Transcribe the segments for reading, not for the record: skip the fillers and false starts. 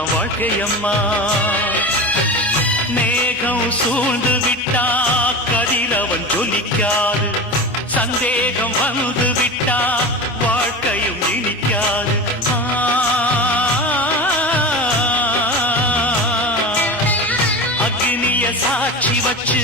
இதுதான் வாழ்க்கையம்மா. மேகம் சூழ்ந்து விட்டா கதிரவன் ஜொலிக்காது, சந்தேகம் வந்து விட்டா வாழ்க்கையும் இனிக்காது. அக்னிய சாட்சி வச்சு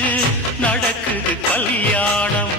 நடக்குது கல்யாணம்.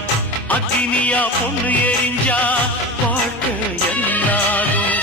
அக்னியா பொண்ணு எரிஞ்சா வாழ்க்கை என்னாகும்?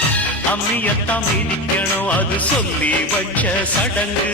அம்மியத்தான் மிதிக்கணும், அது சொல்லி வச்ச சடங்கு.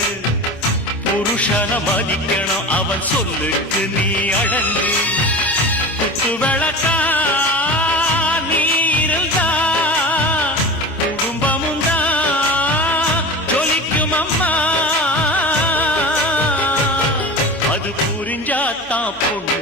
புருஷன மதிக்கணும், அவன் சொல்லுக்கு நீ அடங்கு. குத்து விளக்கா நீ இருந்தா குடும்பமும் தான் ஜொலிக்கும் அம்மா. அது புரிஞ்சாத்தான் பொண்ணு,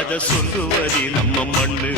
அத சொல்லுவதி நம்ம மண்ணு.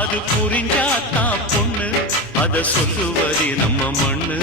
அது புரிஞ்சாத்தான் பொண்ணு, அத சொல்லுவதி நம்ம மண்ணு.